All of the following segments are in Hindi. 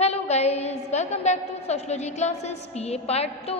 Hello guys, welcome back to Sociology classes PA part 2.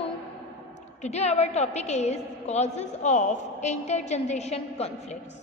Today our topic is causes of intergeneration conflicts.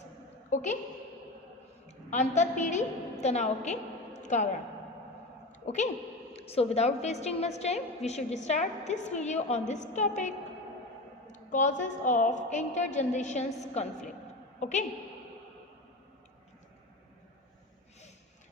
Okay? अंतरपीढ़ी तनाव के कारण. Okay? So without wasting much time, we should start this video on this topic. Causes of intergeneration conflict. Okay?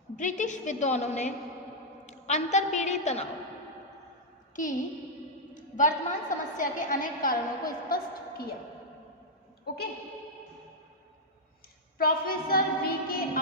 British विद्वानों ने अंतरपीढ़ी तनाव की वर्तमान समस्या के अनेक कारणों को स्पष्ट किया. ओके. प्रोफेसर VKR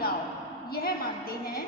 राव यह मानते हैं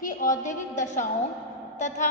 कि औद्योगिक दशाओं तथा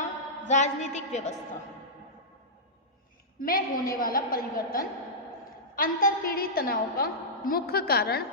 राजनीतिक व्यवस्था में होने वाला परिवर्तन अंतरपीढ़ी तनाव का मुख्य कारण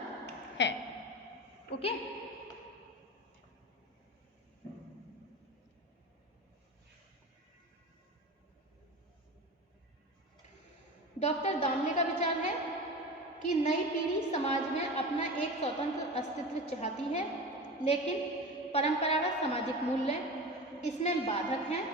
है. ओके. डॉक्टर दामले का विचार है कि नई पीढ़ी समाज में अपना एक स्वतंत्र अस्तित्व चाहती है, लेकिन परंपरागत सामाजिक मूल्य इसमें बाधक हैं.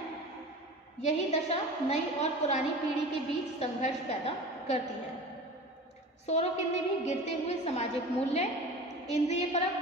यही दशा नई और पुरानी पीढ़ी के बीच संघर्ष पैदा करती है. सोरोकिन ने भी गिरते हुए सामाजिक मूल्य, इंद्रियपरक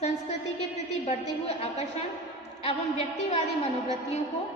संस्कृति के प्रति बढ़ते हुए आकर्षण एवं व्यक्तिवादी मनोवृत्तियों को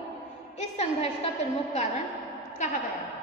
इस संघर्ष का प्रमुख कारण कहा गया.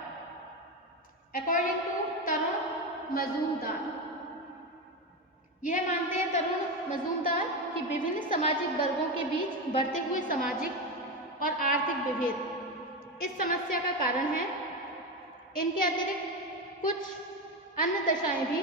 अकॉर्डिंग टू तरुण मजूमदार, यह मानते हैं तरुण मजूमदार कि विभिन्न सामाजिक वर्गों के बीच बढ़ते हुए सामाजिक और आर्थिक विभेद इस समस्या का कारण है. इनके अतिरिक्त कुछ अन्य दशाएं भी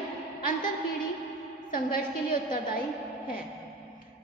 अंतरपीढ़ी संघर्ष के लिए उत्तरदायी हैं,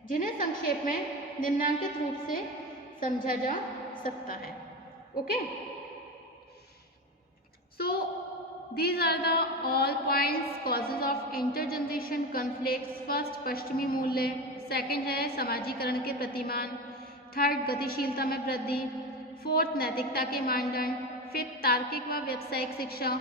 जिन्हें संक्षेप में निम्नांकित रूप से समझा जा सकता है. Okay. These are the all points causes of intergeneration conflicts. First पश्चिमी मूल्य, सेकंड है समाजीकरण के प्रतिमान, थर्ड गतिशीलता में वृद्धि, फोर्थ नैतिकता के मानदंड, फिफ्थ तार्किक व व्यावसायिक शिक्षा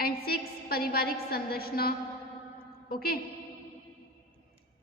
एंड सिक्स पारिवारिक संरचना. ओके.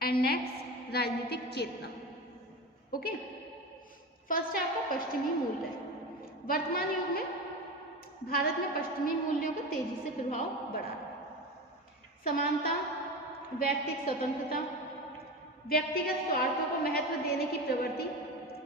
एंड नेक्स्ट राजनीतिक चेतना. ओके. फर्स्ट है आपका पश्चिमी मूल्य. वर्तमान युग में भारत में पश्चिमी मूल्यों का तेजी से प्रभाव बढ़ा. समानता, व्यक्तिगत स्वतंत्रता, व्यक्तिगत स्वार्थों को महत्व देने की प्रवृत्ति,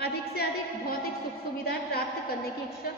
अधिक से अधिक भौतिक सुख सुविधाएं प्राप्त करने की इच्छा,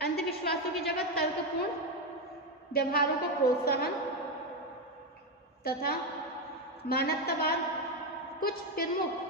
अंधविश्वासों की जगह तर्कपूर्ण व्यवहारों को प्रोत्साहन तथा मानवतावाद कुछ प्रमुख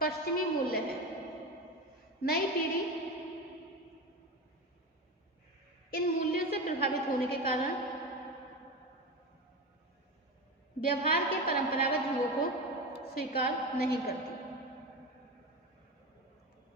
पश्चिमी मूल्य है. नई पीढ़ी इन मूल्यों से प्रभावित होने के कारण व्यवहार के परंपरागत ढंगों को स्वीकार नहीं करती.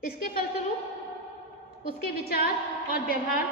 इसके फलस्वरूप उसके विचार और व्यवहार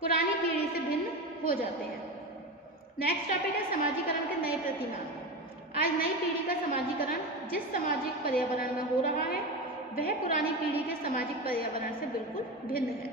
पुरानी पीढ़ी से भिन्न हो जाते हैं. नेक्स्ट टॉपिक है समाजीकरण के नए प्रतिमान. आज नई पीढ़ी का समाजीकरण जिस सामाजिक पर्यावरण में हो रहा है वह पुरानी पीढ़ी के सामाजिक पर्यावरण से बिल्कुल भिन्न है.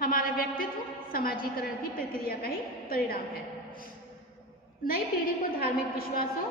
हमारा व्यक्तित्व समाजीकरण की प्रक्रिया का ही परिणाम है. नई पीढ़ी को धार्मिक विश्वासों,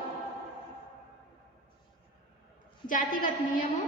जातिगत नियमों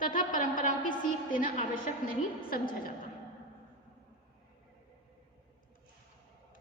तथा परंपराओं की सीख देना आवश्यक नहीं समझा जाता.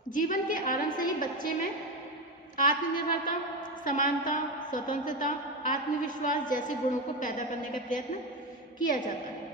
जीवन के आरंभ से ही बच्चे में आत्मनिर्भरता, समानता, स्वतंत्रता, आत्मविश्वास जैसे गुणों को पैदा करने का प्रयत्न किया जाता है.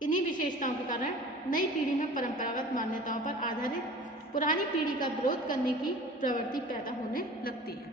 इन्हीं विशेषताओं के कारण नई पीढ़ी में परंपरागत मान्यताओं पर आधारित पुरानी पीढ़ी का विरोध करने की प्रवृत्ति पैदा होने लगती है.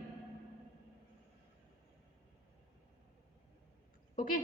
ओके.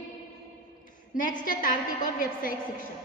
नेक्स्ट है तार्किक और व्यावसायिक शिक्षा.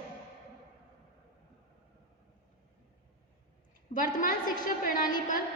वर्तमान शिक्षा प्रणाली पर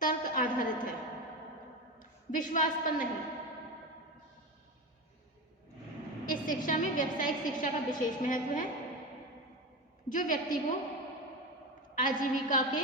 तर्क आधारित है, विश्वास पर नहीं. इस शिक्षा में व्यावसायिक शिक्षा का विशेष महत्व है, जो व्यक्ति को आजीविका के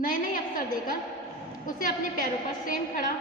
नए नए अवसर देकर उसे अपने पैरों पर स्वयं खड़ा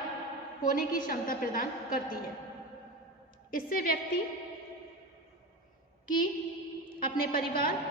होने की क्षमता प्रदान करती है. इससे व्यक्ति की अपने परिवार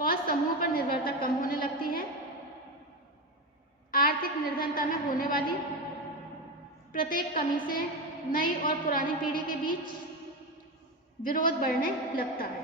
और समूह पर निर्भरता कम होने लगती है. आर्थिक निर्धनता में होने वाली प्रत्येक कमी से नई और पुरानी पीढ़ी के बीच विरोध बढ़ने लगता है।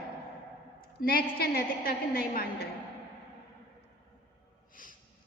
नेक्स्ट है नैतिकता के नए मानदंड।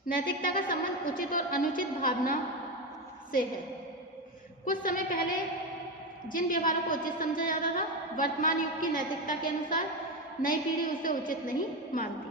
नैतिकता का संबंध उचित और अनुचित भावना से है। कुछ समय पहले जिन व्यवहारों को उचित समझा जाता था, वर्तमान युग की नैतिकता के अनुसार नई पीढ़ी उसे उचित नहीं मानती।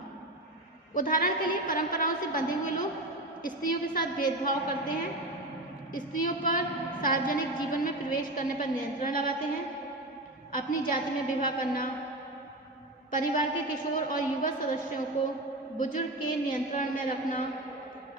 उदाहरण के लिए परंपराओं से बंधे हुए लोग स्त्रियों के साथ भेदभाव करते हैं, स्त्रियों पर सार्वजनिक जीवन में प्रवेश करने पर नियंत्रण लगाते हैं, अपनी जाति में विवाह करना, परिवार के किशोर और युवा सदस्यों को बुजुर्ग के नियंत्रण में रखना,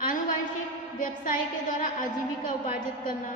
आनुवंशिक व्यवसाय के द्वारा आजीविका उपार्जित करना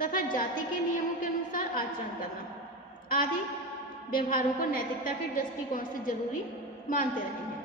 तथा जाति के नियमों के अनुसार आचरण करना आदि व्यवहारों को नैतिकता के दृष्टिकोण से जरूरी मानते रहे हैं।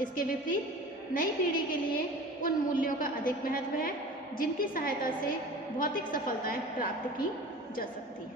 इसके विपरीत नई पीढ़ी के लिए उन मूल्यों का अधिक महत्व है जिनकी सहायता से भौतिक सफलताएं प्राप्त की जा सकती है।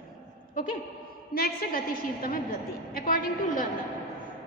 ओके, नेक्स्ट है गतिशीलता में वृद्धि। अकॉर्डिंग टू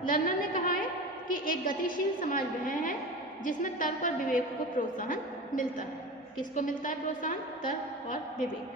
लर्नर ने कहा है कि एक गतिशील समाज वह है जिसमें तर्क और विवेक को प्रोत्साहन मिलता है। किसको मिलता है प्रोत्साहन? तर्क और विवेक,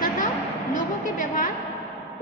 तथा लोगों के व्यवहार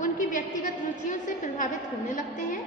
उनकी व्यक्तिगत रुचियों से प्रभावित होने लगते हैं।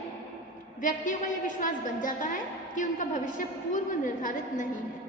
व्यक्तियों का यह विश्वास बन जाता है कि उनका भविष्य पूर्व निर्धारित नहीं है,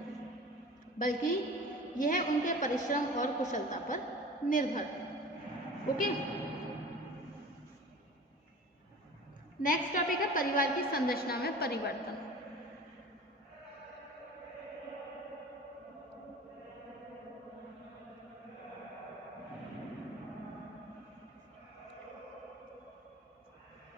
बल्कि यह उनके परिश्रम और कुशलता पर निर्भर है। ओके, नेक्स्ट टॉपिक है परिवार की संरचना में परिवर्तन।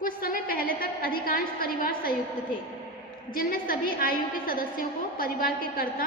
कुछ समय पहले तक अधिकांश परिवार संयुक्त थे, जिनमें सभी आयु के सदस्यों को परिवार के कर्ता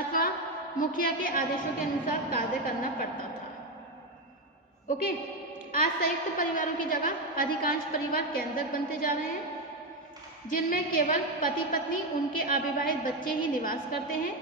अथवा मुखिया के आदेशों के अनुसार कार्य करना पड़ता था। ओके, आज संयुक्त परिवारों की जगह अधिकांश परिवार केंद्रक बनते जा रहे हैं, जिनमें केवल पति पत्नी उनके अविवाहित बच्चे ही निवास करते हैं।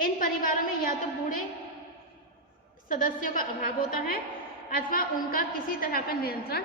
इन परिवारों में या तो बूढ़े सदस्यों का अभाव होता है अथवा उनका किसी तरह का नियंत्रण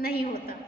नहीं होता।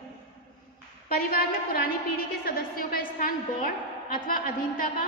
परिवार में पुरानी पीढ़ी के सदस्यों का स्थान गौण अथवा अधीनता का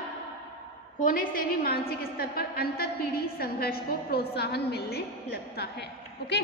होने से भी मानसिक स्तर पर अंतर पीढ़ी संघर्ष को प्रोत्साहन मिलने लगता है। ओके,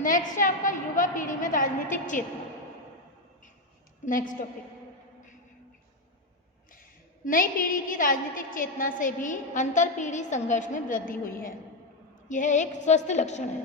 नेक्स्ट है आपका युवा पीढ़ी में राजनीतिक चेतना। नेक्स्ट टॉपिक, नई पीढ़ी की राजनीतिक चेतना से भी अंतर पीढ़ी संघर्ष में वृद्धि हुई है। यह एक स्वस्थ लक्षण है।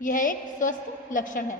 यह एक स्वस्थ लक्षण है,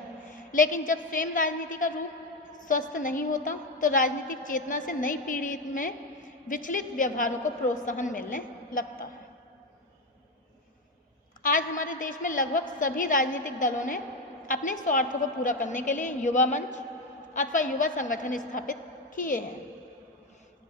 लेकिन जब स्वयं राजनीति का रूप स्वस्थ नहीं होता तो राजनीतिक चेतना से नई पीढ़ी में विचलित व्यवहारों को प्रोत्साहन मिलने लगता है। आज हमारे देश में लगभग सभी राजनीतिक दलों ने अपने स्वार्थों को पूरा करने के लिए युवा मंच अथवा युवा संगठन स्थापित किए हैं।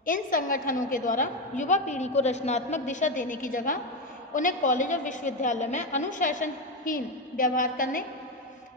इन संगठनों के द्वारा युवा पीढ़ी को रचनात्मक दिशा देने की जगह उन्हें कॉलेज और विश्वविद्यालय में अनुशासनहीन व्यवहार करने,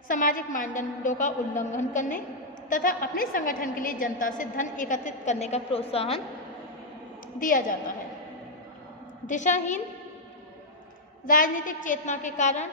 सामाजिक मानदंडों का उल्लंघन करने तथा अपने संगठन के लिए जनता से धन एकत्रित करने का प्रोत्साहन दिया जाता है। दिशाहीन राजनीतिक चेतना के कारण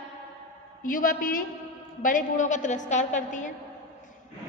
युवा पीढ़ी बड़े बूढ़ों का तिरस्कार करती है,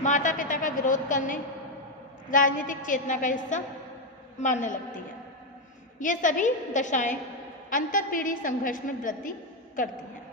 माता पिता का विरोध करने, राजनीतिक चेतना का हिस्सा मानने लगती है। ये सभी दशाएं अंतर पीढ़ी संघर्ष में वृद्धि करती हैं।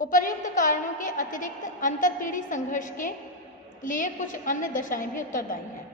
उपर्युक्त कारणों के अतिरिक्त अंतर पीढ़ी संघर्ष के लिए कुछ अन्य दशाएं भी उत्तरदायी हैं।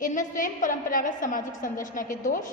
इनमें स्वयं परंपरागत सामाजिक संरचना के दोष,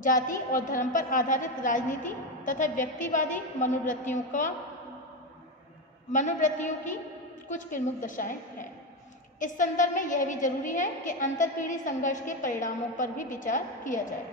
जाति और धर्म पर आधारित राजनीति तथा व्यक्तिवादी मनोवृत्तियों की कुछ प्रमुख दशाएं हैं। इस संदर्भ में यह भी जरूरी है कि अंतर पीढ़ी संघर्ष के परिणामों पर भी विचार किया जाए।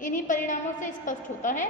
इन्हीं परिणामों से स्पष्ट होता है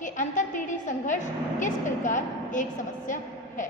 कि अंतर पीढ़ी संघर्ष किस प्रकार एक समस्या है।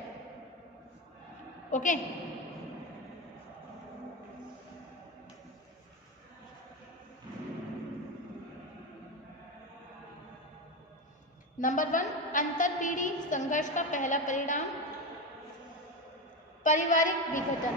ओके, नंबर 1, अंतर पीढ़ी संघर्ष का पहला परिणाम पारिवारिक विघटन।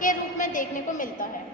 के रूप में देखने को मिलता है।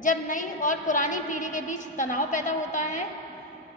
जब नई और पुरानी पीढ़ी के बीच तनाव पैदा होता है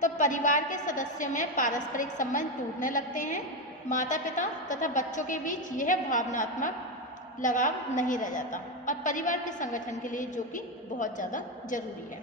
तो परिवार के सदस्यों में पारस्परिक संबंध टूटने लगते हैं। माता पिता तथा बच्चों के बीच यह भावनात्मक लगाव नहीं रह जाता और परिवार के संगठन के लिए, जो कि बहुत ज़्यादा जरूरी है।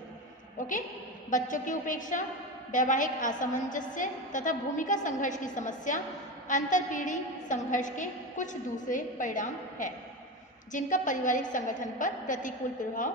ओके, बच्चों की उपेक्षा, वैवाहिक असमंजस्य तथा भूमिका संघर्ष की समस्या अंतरपीढ़ी संघर्ष के कुछ दूसरे परिणाम है जिनका पारिवारिक संगठन पर प्रतिकूल प्रभाव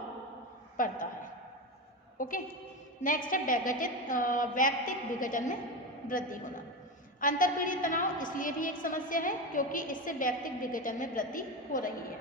पड़ता है। ओके, नेक्स्ट है वैयक्तिक विघटन में वृद्धि होना। अंतरपीढ़ी तनाव इसलिए भी एक समस्या है क्योंकि इससे वैयक्तिक विघटन में वृद्धि हो रही है।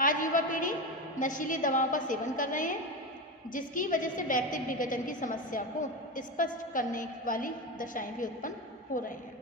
आज युवा पीढ़ी नशीली दवाओं का सेवन कर रहे हैं, जिसकी वजह से वैयक्तिक विघटन की समस्या को स्पष्ट करने वाली दशाएं भी उत्पन्न हो रही हैं।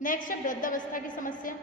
नेक्स्ट है वृद्धावस्था की समस्या।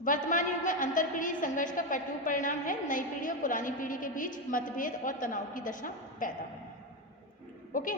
वर्तमान युग में अंतरपीढ़ी संघर्ष का कटु परिणाम है नई पीढ़ी और पुरानी पीढ़ी के बीच मतभेद और तनाव की दशा पैदा होना। ओके,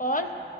और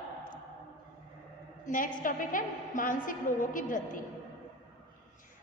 नेक्स्ट टॉपिक है मानसिक रोगों की वृद्धि।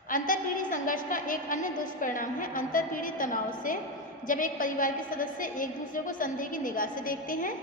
अंतरपीढ़ी संघर्ष का एक अन्य दुष्परिणाम है अंतरपीढ़ी तनाव से। जब एक परिवार के सदस्य एक दूसरे को संदेह की निगाह से देखते हैं,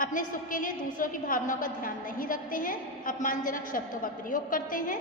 अपने सुख के लिए दूसरों की भावनाओं का ध्यान नहीं रखते हैं, अपमानजनक शब्दों का प्रयोग करते हैं,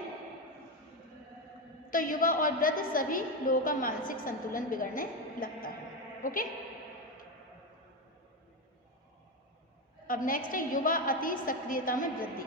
तो युवा और वृद्ध सभी लोगों का मानसिक संतुलन बिगड़ने लगता है। ओके, अब नेक्स्ट है युवा अति सक्रियता में वृद्धि।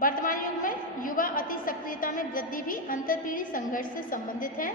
वर्तमान युग में युवा अति सक्रियता में वृद्धि भी अंतरपीढ़ी संघर्ष से संबंधित है।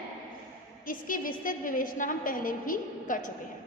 इसकी विस्तृत विवेचना हम पहले भी कर चुके हैं।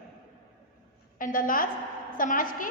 एंड द लास्ट, समाज के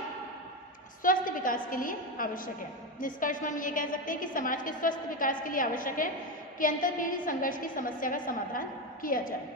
स्वस्थ विकास के लिए आवश्यक है। निष्कर्ष में हम ये कह सकते हैं कि समाज के स्वस्थ विकास के लिए आवश्यक है कि अंतरपीढ़ी संघर्ष की समस्या का समाधान किया जाए।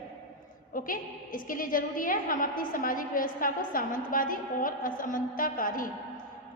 ओके, इसके लिए जरूरी है हम अपनी सामाजिक व्यवस्था को सामंतवादी और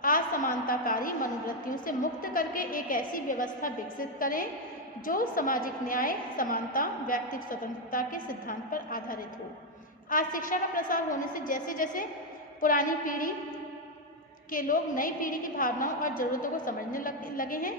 असमानताकारी मनोवृत्तियों से मुक्त करके एक ऐसी व्यवस्था विकसित करें जो सामाजिक न्याय, समानता, व्यक्तिगत स्वतंत्रता के सिद्धांत पर आधारित हो। आज शिक्षा का प्रसार होने से जैसे जैसे पुरानी पीढ़ी के लोग नई पीढ़ी की भावनाओं और जरूरतों को समझने लगे हैं,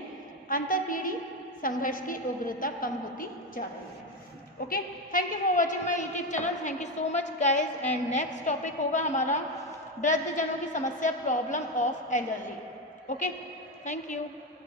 अंतरपीढ़ी संघर्ष की उग्रता कम होती जा रही है। Okay, thank you for watching my YouTube channel. Thank you so much guys. And next topic होगा हमारा वृद्धजनों की समस्या, problem of allergy. Okay, thank you.